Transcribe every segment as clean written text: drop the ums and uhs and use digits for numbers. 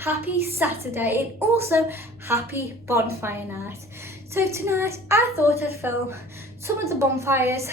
happy Saturday and also happy bonfire night. So tonight I thought I'd film some of the bonfires,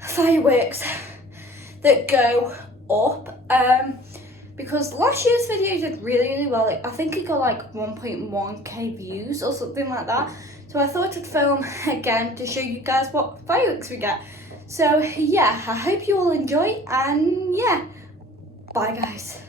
fireworks that go up, because last year's video did really well. Like, I think it got like 1.1k views or something like that. So I thought I'd film again to show you guys what fireworks we get. So yeah, I hope you all enjoy, and yeah, bye guys.